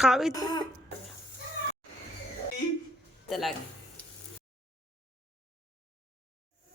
খাবি তো লাগে।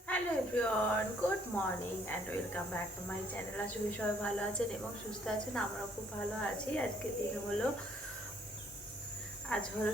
Hello everyone, good morning and welcome back to my channel. আশা করি সবাই ভালো আছেন এবং সুস্থ আছেন। আমরাও খুব ভালো আছি। আজকে দিন হলো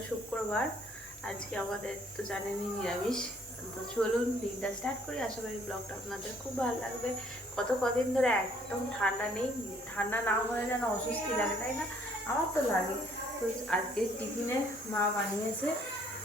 শুক্রবার। আজকে আমাদের তো জানেনই নিরামিষ। তো চলুন দিনটা স্টার্ট করি। আশা করি ব্লগটা আপনাদের খুব ভালো লাগবে। কদিন ধরে একদম ঠান্ডা নেই, ঠান্ডা না হলে যেন অস্বস্তি লাগে, তাই না? আমার তো লাগে। তো আজকে টিফিনে মা বানিয়েছে,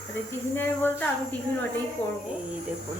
মানে টিফিনে বলতে আমি টিফিন ওটাই করবো। এই দেখুন,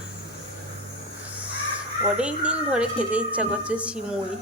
অনেক দিন ধরে খেতে ইচ্ছা করছে সিমুই,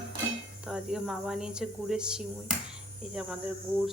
তো আজকে মা বানিয়েছে গুড়ের সিমুই। এই যে আমাদের গুড়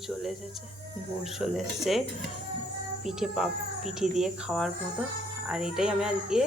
চলে এসেছে পিঠে দিয়ে খাওয়ার মতো। আর এটাই আমি আজকে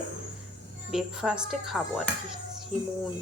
ব্রেকফাস্টে খাবো আর কি, সিমুই।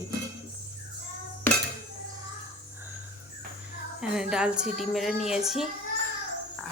এখানে ডাল সিটি মেরে নিয়েছি।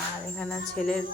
আর এখানে ছেলের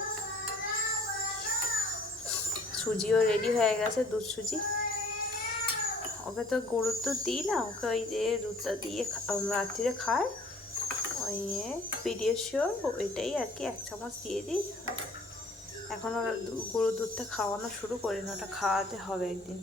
সুজিও রেডি হয়ে গেছে, দুধ সুজি। ওকে তো গরুর দুধ দিই না, ওকে ওই যে দুধটা দিয়ে রাত্রিরে খায়, ওই পিডিয়াশিওর ওইটাই আর কি 1 চামচ দিয়ে দিই। এখন ওরা গরুর দুধটা খাওয়ানো শুরু করে না, ওটা খাওয়াতে হবে একদিন।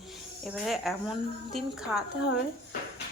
এবারে এমন দিন খাওয়াতে হবে,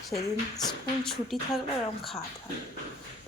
সেদিন স্কুল ছুটি থাকলে ওরকম খাওয়াতে হবে।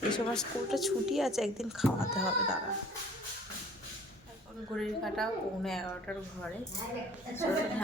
এই সময় স্কুলটা ছুটি আছে, একদিন খাওয়াতে হবে দাঁড়া। এখন ঘড়ির কাটা 11:15 ঘরে।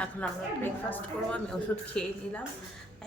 এখন আমরা ব্রেকফাস্ট করবো। আমি ওষুধ খেয়ে নিলাম,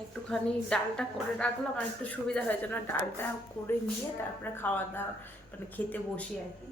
একটুখানি ডালটা করে রাখলাম, আর একটু সুবিধা হয়েছে না, ডালটা করে নিয়ে তারপরে খাওয়া দাওয়া মানে খেতে বসি আর কি।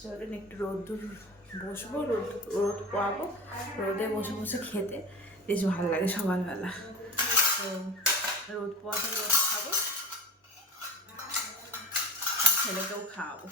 চলুন একটু রোদ্দুর বসবো, রোদ পোয়াবো, রোদে বসে বসে খেতে বেশ ভালো লাগে সকালবেলা। তো রোদ পোয়াতে রোদ খাবো, ছেলেকেও খাওয়াবো।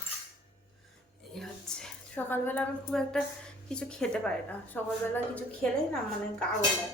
এই হচ্ছে সকালবেলা আমি খুব একটা কিছু খেতে পারি না। সকালবেলা কিছু খেলেই না মানে গা গোলায়।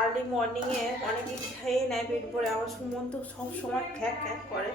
আর্লি মর্নিংয়ে অনেকে খেয়ে নেয় পেট ভরে, আমার সুমন্ত সব সময় খ্যাক খ্যাক করে।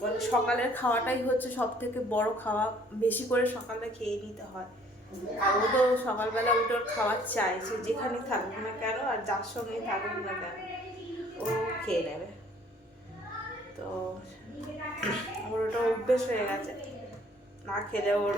মানে সকালের খাওয়াটাই হচ্ছে সব থেকে বড় খাওয়া, বেশি করে সকালে খেয়ে নিতে হয়। আর ও তো সকালবেলা উঠে ওর খাওয়ার চাই, সে যেখানেই থাকুক না কেন আর যার সঙ্গেই থাকুক না কেন ও খেয়ে নেবে। তো ওর ওটা অভ্যেস হয়ে গেছে, না খেলে ওর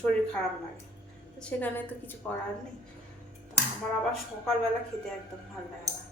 শরীর খারাপ লাগে। তো সেখানে তো কিছু করার নেই। তো আমার আবার সকালবেলা খেতে একদম ভালো লাগে না।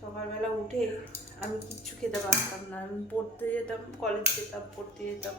সকালবেলা উঠে আমি কিচ্ছু খেতে পারতাম না। আমি পড়তে যেতাম, কলেজ যেতাম, পড়তে যেতাম,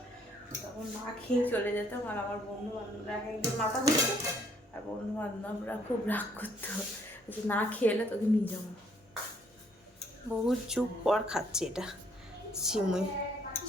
তখন না খেয়ে চলে যেতাম। আর আমার বন্ধু বান্ধবরা এক একদিন মাথা ঘুরতো, আর বন্ধু বান্ধবরা খুব রাগ করতো যে না খেলে তোকে নিয়ে যাবো। বহু যুগ পর খাচ্ছি এটা,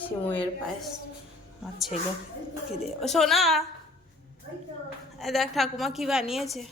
সিমুইয়ের পায়েস। আমার ছেলেকে দিয়ে শোনা, দেখ ঠাকুমা কি বানিয়েছে,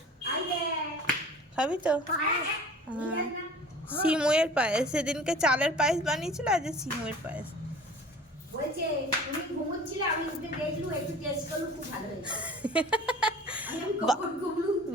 খাবি তো? সিমুইয়ের পায়েস। সেদিনকে চালের পায়েস বানিয়েছিল, আজ সিমুইয়ের পায়েস।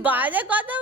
বাজে কথা,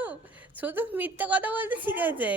শুধু মিথ্যে কথা বলতে শিখেছে।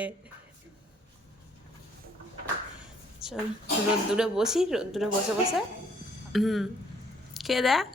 চল রোদ্দুরে বসি, রোদ্দুরে বসে বসে কে দেখ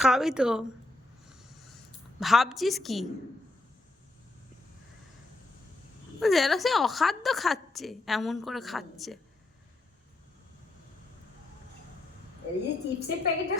খাবি তো? ভাবছিস কি যেন সে অখাদ্য খাচ্ছে, এমন করে খাচ্ছে। এই যে চিপসের প্যাকেট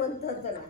বলতে হতো না।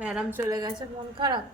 ম্যাডাম চলে গেছে, মন খারাপ।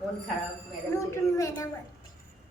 মন খারাপ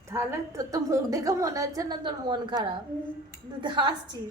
তাহলে তোর তো মুখ দেখে মনে হচ্ছে না তোর মন খারাপ, তুই তো হাসছিস।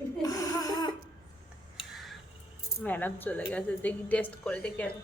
ম্যাডাম চলে গেছে, দেখি টেস্ট করে দেখি আমি।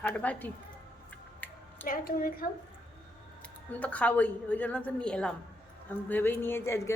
ফাটাফাটি। তুমি খাও? আমি তো খাবোই, ওই জন্য তো নিয়ে এলাম। আমি ভেবেই নিয়েছি আজকে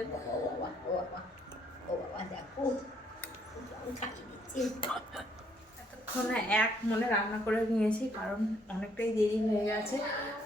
এতক্ষণে এক মনে রান্না করে নিয়েছি, কারণ অনেকটাই দেরি হয়ে গেছে,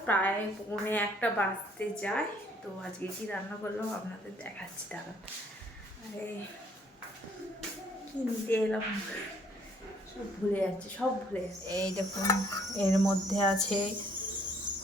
প্রায় 1:45 বাজতে যায়। তো আজকে কি রান্না করলাম আপনাদের দেখাচ্ছি দাঁড়া। আরে কি নিতে এলাম সব ভুলে যাচ্ছে। এই দেখুন, এর মধ্যে আছে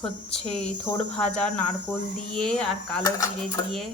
হচ্ছে থোড় ভাজা নারকোল দিয়ে আর কালো জিরে দিয়ে,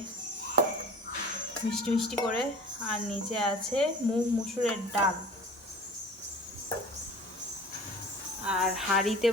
মিষ্টি মিষ্টি করে। আর নিচে আছে মুগ মুসুরের ডাল, আর হাঁড়িতে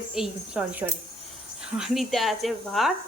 হাঁড়িতে আছে ভাত,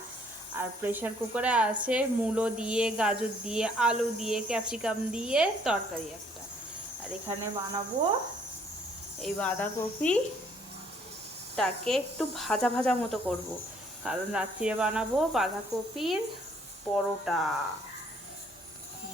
আর প্রেশার কুকারে আছে মূলো দিয়ে, গাজর দিয়ে, আলু দিয়ে, ক্যাপসিকাম দিয়ে তরকারি একটা। আর এখানে বানাবো এই বাঁধাকপিটাকে একটু ভাজা ভাজা মতো করব, কারণ রাত্রিরে বানাবো বাঁধাকপির পরোটা।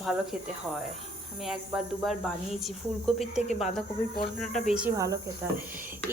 ভালো খেতে হয়, আমি একবার দুবার বানিয়েছি। ফুলকপির থেকে বাঁধাকপির পরোটাটা বেশি ভালো খেতে হয়,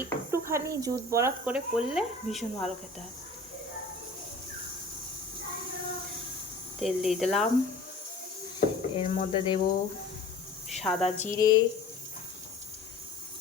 একটুখানি জুত বরাত করে করলে ভীষণ ভালো খেতে হয়। তেল দিয়ে দিলাম, এর মধ্যে দেব সাদা জিরে,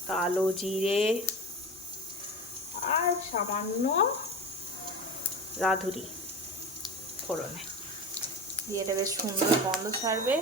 কালো জিরে আর সামান্য রাঁধুনি ফোড়নে দিয়ে, এটা বেশ সুন্দর গন্ধ ছাড়বে।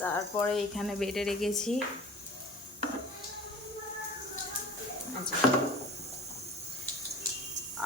তারপরে এখানে বেটে রেখেছি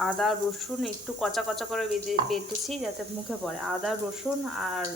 আদা রসুন, একটু কচা কচা করে বেটেছি যাতে মুখে পড়ে। আদা রসুন আর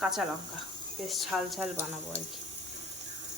কাঁচা লঙ্কা, বেশ ঝাল ঝাল বানাবো আর কি।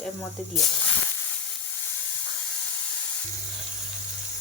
এর মধ্যে দিয়ে দেবো,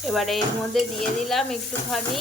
এবারে এর মধ্যে দিয়ে দিলাম একটুখানি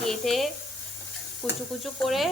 কেটে কুচু কুচু করে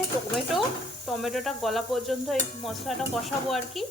টমেটোটা গলা পর্যন্ত এই মশলাটা কষাবো আর কি।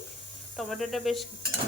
টমেটোটা বেশ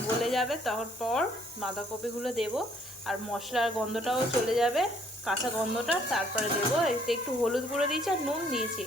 গলে যাবে, তারপর বাঁধাকপিগুলো দেবো, আর মশলার গন্ধটাও চলে যাবে, কাঁচা গন্ধটা। তারপরে দেবো, এতে একটু হলুদ গুঁড়ো দিয়েছি আর নুন দিয়েছি,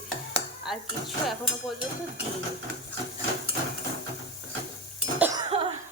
আর কিছু এখনো পর্যন্ত দিইনি।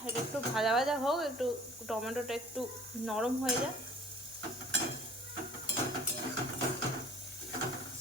এটা একটু ভাজা ভাজা হোক, একটু টমেটোটা একটু নরম হয়ে যায়।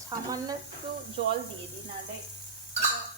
সামান্য একটু জল দিয়ে দিই, নাহলে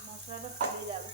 মশলাটা পুড়ে যাবে।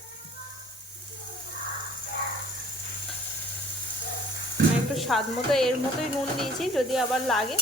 একটু স্বাদ মতো এর মতোই নুন দিয়েছি, যদি আবার লাগে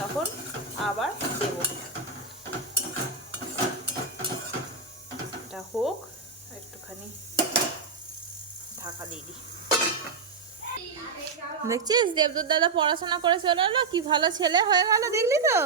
তখন আবার দেব। এটা হোক, একটুখানি ঢাকা দিয়ে দিই। দেখছিস দেবদূত দাদা পড়াশোনা করে চলে এলো, কি ভালো ছেলে হয়ে গেল, দেখলি তো?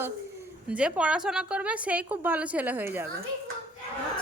যে পড়াশোনা করবে সেই খুব ভালো ছেলে হয়ে যাবে।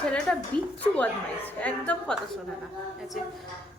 ছেলেটা বিচ্ছু বদমাইশ, একদম কথা শোনে না।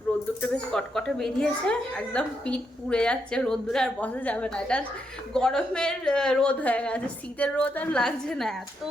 রোদ্দুরটা বেশ কটকটে বেরিয়েছে, একদম পিঠ পুড়ে যাচ্ছে, রোদ্দুরে আর বসা যাবে না। এটা গরমের রোদ হয়ে গেছে, শীতের রোদ আর লাগছে না, এত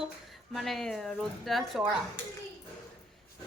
মানে রোদটা চড়া।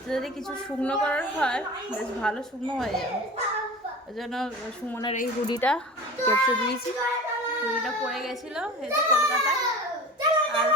যদি কিছু শুকনো করার হয় বেশ ভালো শুকনো হয়ে যাবে। ওই জন্য সুমনের এই হুডিটা কেটে দিয়েছি। হুডিটা পড়ে গেছিলো এতে কলকাতায়, আর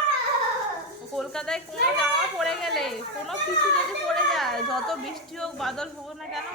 কলকাতায় কোনো জামা পড়ে গেলে, কোনো কিছু যদি পড়ে যায়, যত বৃষ্টি হোক বাদল হোক না কেন,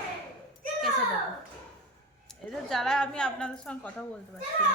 কেচে দেবো। এদের জ্বালায় আমি আপনাদের সঙ্গে কথা বলতে পারছি না।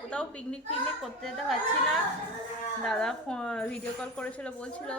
কোথাও পিকনিক করতে যেতে পারছি না। দাদা ভিডিও কল করেছিল, বলছিল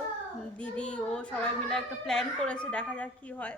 দিদি ও সবাই মিলে একটা প্ল্যান করেছে, দেখা যাক কি হয়।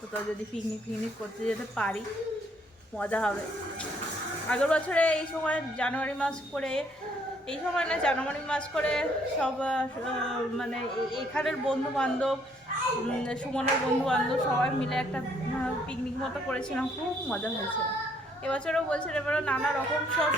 কোথাও যদি পিকনিক করতে যেতে পারি মজা হবে। আগের বছরে এই সময় জানুয়ারি মাস করে সব মানে এখানের বন্ধু বান্ধব, সুমনের বন্ধু বান্ধব সবাই মিলে একটা পিকনিক মতো করেছিলাম, খুব মজা হয়েছিল। এবছরও বলছিল, এবারও নানা রকম সব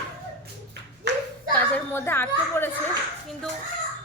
কাজের মধ্যে আটকে পড়েছে, কিন্তু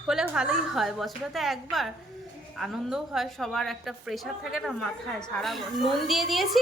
হলে ভালোই হয়। বছরে তো একবার আনন্দও হয়, সবার একটা প্রেশার থাকে না মাথায়। সারা নুন দিয়ে দিয়েছি,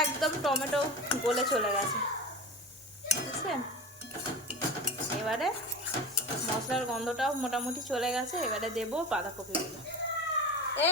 একদম টমেটো গলে চলে গেছে, বুঝছেন? এবারে মশলার গন্ধটাও মোটামুটি চলে গেছে, এবারে দেবো বাঁধাকপিগুলো।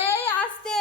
এই আস্তে,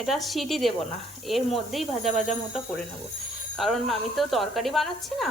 এটা সিটি দেব না, এর মধ্যেই ভাজা ভাজা মতো করে নেব, কারণ আমি তো তরকারি বানাচ্ছি না,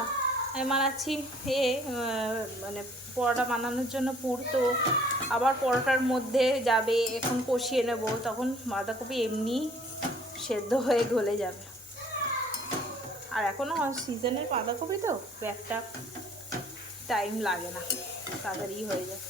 আমি বানাচ্ছি মানে পরোটা বানানোর জন্য পুর। তো আবার পরোটার মধ্যে যাবে, এখন কষিয়ে নেব, তখন বাঁধাকপি এমনি সেদ্ধ হয়ে গলে যাবে। আর এখনও সিজনের বাঁধাকপি তো একটা টাইম লাগে না, তাড়াতাড়ি হয়ে যায়।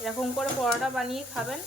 এরকম করে পরোটা বানিয়ে খাবেন,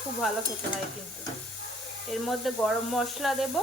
খুব ভালো খেতে হয়। কিন্তু এর মধ্যে গরম মশলা দেব,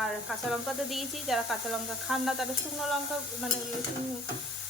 আর কাঁচা লঙ্কা তো দিয়েছি, যারা কাঁচা লঙ্কা খান না তারা শুকনো লঙ্কা মানে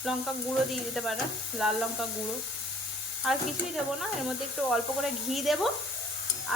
লঙ্কা গুঁড়ো দিয়ে দিতে পারেন, লাল লঙ্কা গুঁড়ো। আর কিছুই দেবো না, এর মধ্যে একটু অল্প করে ঘি দেব,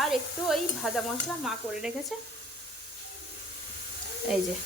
আর একটু ওই ভাজা মশলা মা করে রেখেছে, এই যে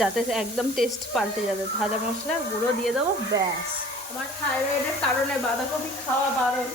যাতে একদম টেস্ট পাল্টে যাবে। ভাজা মশলা গুঁড়ো দিয়ে দেবো, ব্যাস। আমার থাইরয়েডের কারণে বাঁধাকপি খাওয়া বারণ,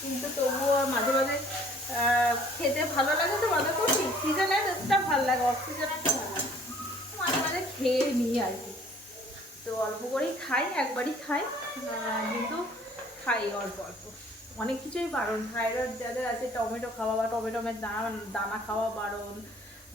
কিন্তু তবুও মাঝে মাঝে খেতে ভালো লাগে তো বাঁধাকপি। সিজনেরটা ভালো লাগে, অফ সিজনেরটা ভালো লাগে, মাঝে মাঝে খেয়ে নিই আর কি। তো অল্প করেই খাই, একবারই খাই, কিন্তু খাই অল্প অল্প। অনেক কিছুই বারণ, থাইরয়েড যাদের আছে টমেটো খাওয়া বা টমেটোমের দানা খাওয়া বারণ,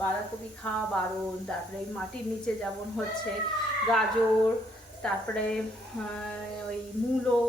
বাঁধাকপি খাওয়া বারণ, তারপরে এই মাটির নিচে যেমন হচ্ছে গাজর, তারপরে ওই মূলো,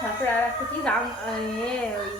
তারপরে আর একটা কি ওই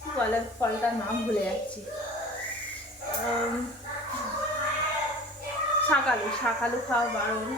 কি বলে ফলটার নাম ভুলে যাচ্ছি, শাকালু, শাকালু খাওয়া বারণ।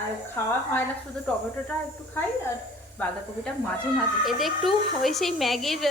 আর খাওয়া হয় না, শুধু টমেটোটা একটু খাই আর বাঁধাকপিটা মাঝে মাঝে। এতে একটু ওই সেই ম্যাগির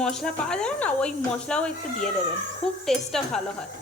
মশলা পাওয়া যায় না, ওই মশলাও একটু দিয়ে দেবেন, খুব টেস্টটা ভালো হয়,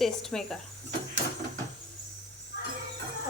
টেস্ট মেকার।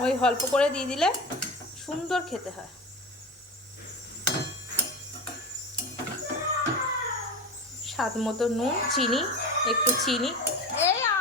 ওই অল্প করে দিয়ে দিলে সুন্দর খেতে হয়। স্বাদ মতো নুন, চিনি, একটু চিনি।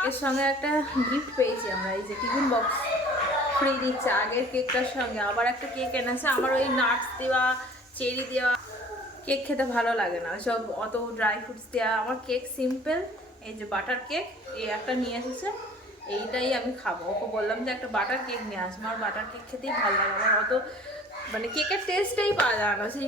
এর সঙ্গে একটা গিফট পেয়েছি আমরা, এই যে টিফিন বক্স ফ্রি দিচ্ছে আগের কেকটার সঙ্গে। আবার একটা কেক এনেছে, আমার ওই নাটস দেওয়া, চেরি দেওয়া কেক খেতে ভালো লাগে না, সব অত ড্রাই ফ্রুটস দেওয়া। আমার কেক সিম্পল, এই যে বাটার কেক, এই একটা নিয়ে এসেছে, এইটাই আমি খাবো। ওকে বললাম যে একটা বাটার কেক নিয়ে আসবো, আমার বাটার কেক খেতেই ভালো লাগে। আমার অত মানে কেকের টেস্টটাই পাওয়া যায় না, সেই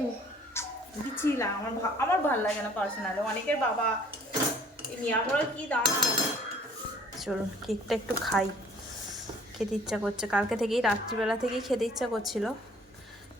দিচ্ছি না, আমার ভালো লাগে না পার্সোনালি। অনেকের বাবা নিয়ে আমরা কি দাম। চলুন কেকটা একটু খাই, খেতে ইচ্ছা করছে, কালকে থেকেই, রাত্রিবেলা থেকেই খেতে ইচ্ছা করছিল,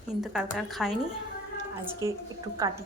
কিন্তু কালকে আর খাইনি, আজকে একটু কাটি।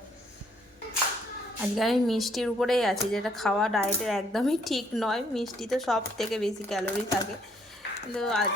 আজকে আমি মিষ্টির উপরেই আছি, যেটা খাওয়া ডায়েটের একদমই ঠিক নয়, মিষ্টিতে সব থেকে বেশি ক্যালোরি থাকে, কিন্তু আজ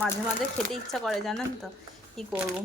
মাঝে মাঝে খেতে ইচ্ছা করে, জানেন তো কী করবো।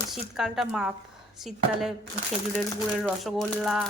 এই শীতকালটা মাপ, শীতকালে খেজুরের গুড়ের রসগোল্লা,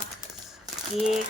কেক,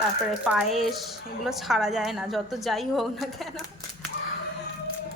তারপরে পায়েস, এগুলো ছাড়া যায় না, যত যাই হোক না কেন।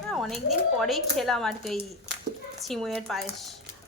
হ্যাঁ, অনেক দিন পরেই খেলাম আর কি এই সিমুইয়ের পায়েস।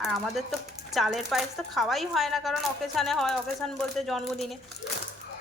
আর আমাদের তো চালের পায়েস তো খাওয়াই হয় না, কারণ অকেশানে হয়, অকেশান বলতে জন্মদিনে,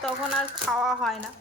তখন আর খাওয়া হয় না।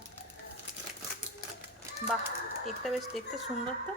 বাহ, কেকটা বেশ দেখতে সুন্দর, তো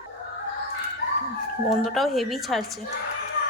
গন্ধটাও হেভি ছাড়ছে,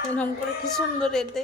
এরকম করে কি সুন্দর এতে।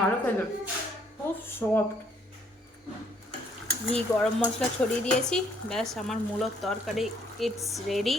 ভালো খেলো, খুব সফট। ঘি গরম মশলা ছড়িয়ে দিয়েছি, ব্যাস আমার মূলোর তরকারি ইটস রেডি।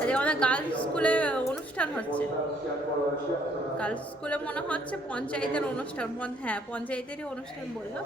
আজকে আমাদের গার্লস স্কুলে অনুষ্ঠান হচ্ছে, গার্লস স্কুলে মনে হচ্ছে পঞ্চায়েতের অনুষ্ঠান, হ্যাঁ পঞ্চায়েতেরই অনুষ্ঠান বললো,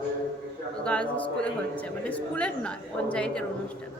গার্লস স্কুলে হচ্ছে, মানে স্কুলের নয়, পঞ্চায়েতের অনুষ্ঠান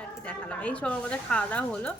আর কি। দেখালাম, এই সব আমাদের খাওয়া দাওয়া হলো।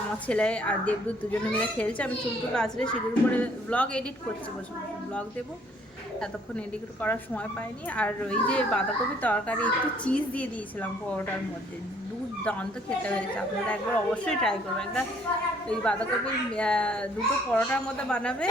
আমার ছেলে আর দেবদূত দুজনে মিলে খেলছে, আমি চুলটুলো আঁচড়ে সিঁদুর করে ব্লগ এডিট করছি, বসে বসে ব্লগ দেবো, এতক্ষণ এডিট করার সময় পাইনি। আর ওই যে বাঁধাকপির তরকারি একটু চিজ দিয়ে দিয়েছিলাম পরোটার মধ্যে, দুর্দান্ত খেতে হয়েছে। আপনারা একবার অবশ্যই ট্রাই করবেন, একটা এই বাঁধাকপির দুটো পরোটার মধ্যে বানাবে,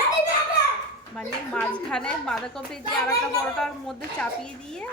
মানে মাঝখানে বাঁধাকপি দিয়ে আর একটা পরোটার মধ্যে চাপিয়ে দিয়ে,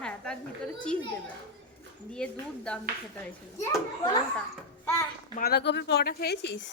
হ্যাঁ তার ভিতরে চিজ দেবে, দিয়ে দুর্দান্ত খেতে হয়েছিল। বাঁধাকপির পরোটা খেয়েছিস?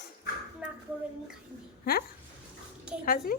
হ্যাঁ খাসি,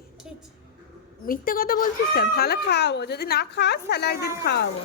মিথ্যে কথা বলছিস কেন? তাহলে খাওয়াবো, যদি না খাস তাহলে একদিন খাওয়াবো।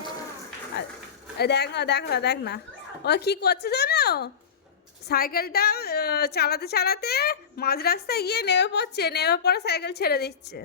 দেখ না, দেখ না, দেখ না, ও কি করছে জানো, সাইকেলটা চালাতে চালাতে মাঝ রাস্তায় গিয়ে নেমে পড়ছে, নেমে পড়ে সাইকেল ছেড়ে দিচ্ছে।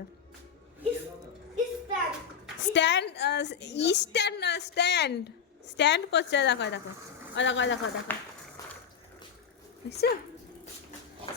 স্ট্যান্ড, স্ট্যান্ড, স্ট্যান্ড, স্ট্যান্ড করছে, দেখো দেখো, ও দেখো দেখো দেখো, বুঝছো,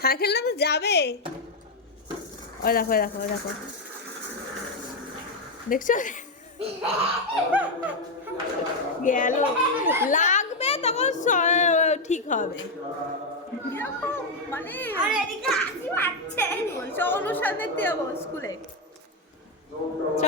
সাইকেলটা তো যাবে, ওই দেখো দেখো দেখো, দেখছো, গেল, লাগবে তখন ঠিক হবে। মানে অনুষ্ঠান দেখতে যাবো স্কুলে, চ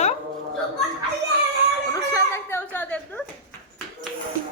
অনুষ্ঠান দেখতে যাবো, চ দেবদূত।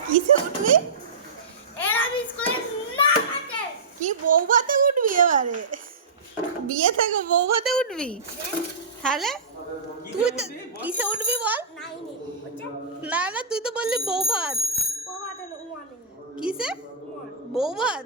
কিসে উঠবি? কি বৌভাতে উঠবি এবারে? বিয়ে থেকে বৌভাতে উঠবি? তাহলে তুই তো কিসে উঠবি বল? না না, তুই তো বললি বৌভাত। কিসে বৌভাত?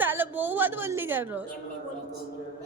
তাহলে বউ ভাত বললি কেন? এমনি বলেছি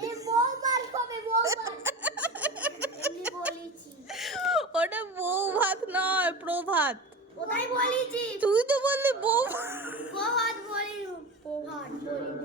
এ বউ ভাত হবে বউ ভাত এমনি বলেছি ওটা বউ ভাত নয়, প্রভাত। ওটাই বলেছি তুই তো বললি বউ প্রভাত বলিনি প্রভাত বলিনি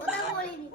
ওটা বলিনি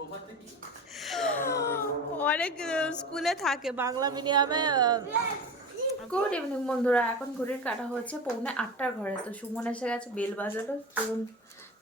অনেক স্কুলে থাকে বাংলা মিডিয়ামে। গুড ইভিনিং বন্ধুরা, এখন ঘড়ির কাটা হচ্ছে 7:45 ঘরে। তো সুমন এসে গেছে, বেল বাজালো। চলুন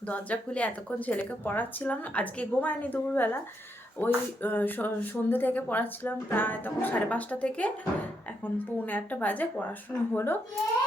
দরজা খুলে এতক্ষণ ছেলেকে পড়াচ্ছিলাম, আজকে ঘুমায়নি দুপুরবেলা, ওই সন্ধ্যে থেকে পড়াচ্ছিলাম প্রায় তখন 5:30 থেকে এখন 7:45 বাজে। পড়াশোনা হলো,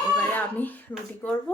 এবারে আমি রুটি করব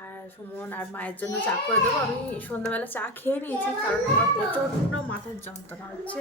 আর সুমন আর মায়ের জন্য চা করে দেবো। আমি সন্ধ্যাবেলা চা খেয়ে নিয়েছি কারণ আমার প্রচণ্ড মাথার যন্ত্রণা হচ্ছে,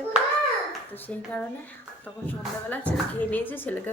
তো সেই কারণে তখন সন্ধ্যাবেলা চা খেয়ে নিয়েছি ছেলেকে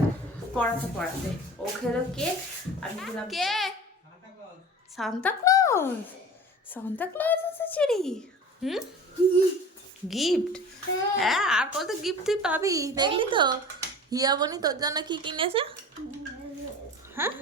পড়াতে। ও খেলো কেক, আমি খেলাম cake. Santa Claus, Santa Claus এসেছে রে। হুম, গিফট? হ্যাঁ, আর কত গিফট তুই পাবি, দেখলি তো। হিয়াবনি তোর জন্য কি কিনেছে? হ্যাঁ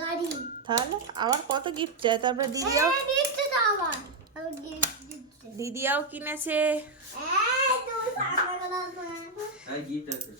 গাড়ি। তাহলে আবার কত গিফট চাই। তারপরে দিদিয়াও দিচ্ছে তো আবার গিফট দিচ্ছে দিদিয়াও কিনেছে। এই তুই সামনে কথা বল এই গিফট আছে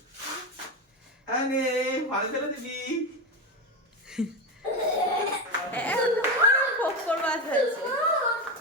আরে ভালো চলে দিবি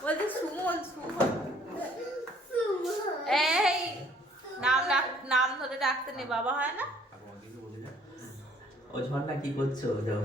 বলছে সুমন, এই নাম ধরে ডাকতে নেই, বাবা হয় না। ও ঝর্ণা কি করছো যাও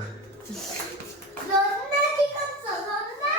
জন্না কি করছো জন্না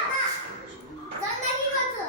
জন্না কি করছো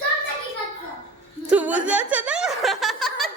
জন্না কি করছো তুই বুঝতে পারছো না?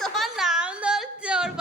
তোমার নাম ধরছে, ওর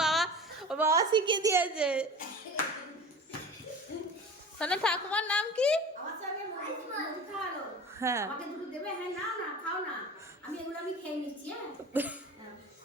বাবা শিখিয়ে দিয়েছে। তাহলে ঠাকুমার নাম কি? আমার সঙ্গে মুড়ি খাওয়ালো। হ্যাঁ, আমাকে দুটো দেবে? হ্যাঁ, নাও না, খাও না। এগুলো আমি খেয়ে নিচ্ছি, হ্যাঁ।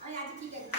আমি আচ্ছা ঠিক আছে।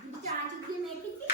দিদিকে আঁচড় দিয়ে মেখেছি।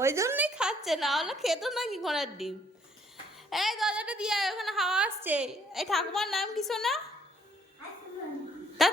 ওই জন্যই খাচ্ছে, না হলে খেতো নাকি ঘোড়ার ডিম। এই দরজাটা দিয়ে আয়, ওখানে হাওয়া আসছে। এই ঠাকুমার নাম কি শোনা? তা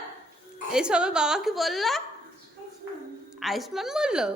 এইসবে বাবা কি বললা? আয়ুষ্মান বললো?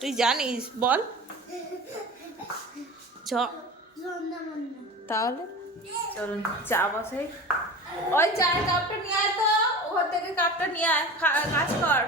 তুই জানিস, বল। জন্না মন্না তাহলে চলুন চা বসাই। ওই চায়ের কাপটা নিয়ে আয় তো, ওখান থেকে কাপটা নিয়ে আয়, কাজ কর।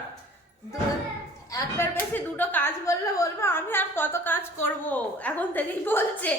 একটার বেশি দুটো কাজ বললে বলবো আমি আর কত কাজ করব, এখন থেকেই বলছে।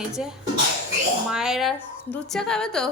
এই যে মায়ের আর দুধ চা খাবে তো,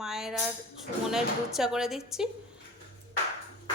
মায়ের আর সুমনের দুধ চা করে দিচ্ছি,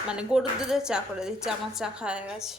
মানে গরুর দুধের চা করে দিচ্ছি। আমার চা খাওয়া গেছে,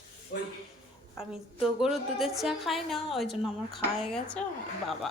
আমি তো গরুর দুধের চা খাই না, ওই জন্য আমার খাওয়া গেছে। বাবা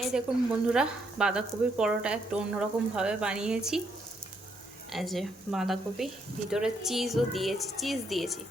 এই দেখুন বন্ধুরা, বাঁধাকপির পরোটা একটু অন্যরকমভাবে বানিয়েছি। এই যে বাঁধাকপি, ভিতরে চিজ দিয়েছি।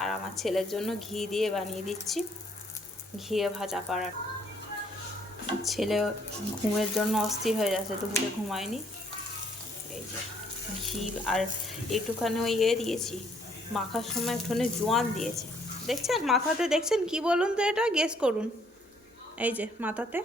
আর আমার ছেলের জন্য ঘি দিয়ে বানিয়ে দিচ্ছি, ঘিয়ে ভাজা পাড়া। ছেলে ঘুমের জন্য অস্থির হয়ে যাচ্ছে, দুপুরে ঘুমায়নি। এই যে ঘি আর একটুখানি ওই দিয়েছি, মাখার সময় একটুখানি জোয়ান দিয়েছি। দেখছেন মাথাতে, দেখছেন কি বলুন তো, এটা গেস করুন। এই যে মাথাতে,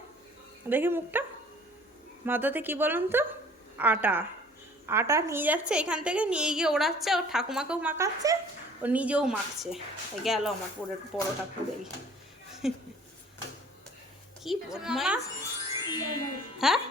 দেখি মুখটা, মাথাতে কি বলুন তো, আটা নিয়ে যাচ্ছে এখান থেকে, নিয়ে গিয়ে ওড়াচ্ছে, ওর ঠাকুমাকেও মাখাচ্ছে, ও নিজেও মাখছে। গেল আমার পরোটা পুড়ে গিয়ে। কি মা, হ্যাঁ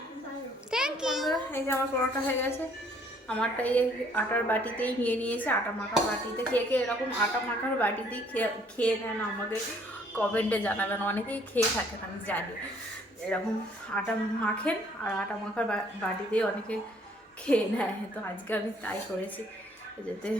থ্যাংক ইউ। এই যে আমার পরোটা হয়ে গেছে, আমারটা এই আটার বাটিতেই নিয়ে নিয়েছে, আটা মাখার বাটিতে। কে এরকম আটা মাখার বাটিতেই খেয়ে নেন আমাকে কমেন্টে জানাবেন, অনেকেই খেয়ে থাকেন আমি জানি, এরকম আটা মাখেন আর আটা মাখার বাটিতেই অনেকে খেয়ে নেয়। তো আজকে আমি তাই করেছি, যাতে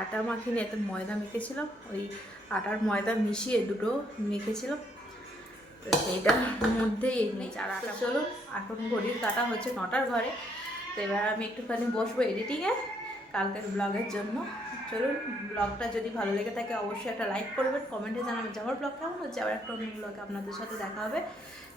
আটা মাখিনি, এতে ময়দা মেখেছিলাম, ওই আটার ময়দা মিশিয়ে দুটো মেখেছিলাম, তো সেইটার মধ্যেই নিয়েছি। আর আটা চলো, এখন ঘড়ির কাটা হচ্ছে 9টার ঘরে। তো এবার আমি একটুখানি বসবো এডিটিংয়ে কালকের ব্লগের জন্য। চলুন, ব্লগটা যদি ভালো লেগে থাকে অবশ্যই একটা লাইক করবেন, কমেন্টে জানাবেন যে আমার ব্লগ কেমন হচ্ছে। আবার একটা অন্য ব্লগে আপনাদের সাথে দেখা হবে।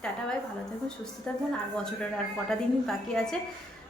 টাটা বাই, ভালো থাকবেন, সুস্থ থাকবেন। আর বছরের আর কটা দিনই বাকি আছে,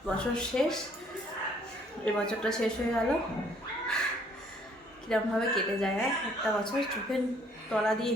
বছর শেষ। এই বছরটা শেষ হয়ে গেল, কীরকমভাবে কেটে যায় একটা বছর, চোখের তলা দিয়ে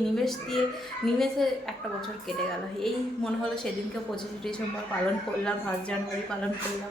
নিমেষে একটা বছর কেটে গেল। এই মনে হলো সেদিনকে 25শে ডিসেম্বর পালন করলাম, 1 জানুয়ারি পালন করলাম,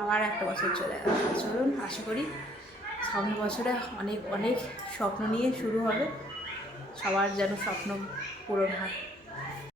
আবার একটা বছর চলে গেল। চলুন, আশা করি সামনের বছরে অনেক অনেক স্বপ্ন নিয়ে শুরু হবে, সবার যেন স্বপ্ন পূরণ হয়।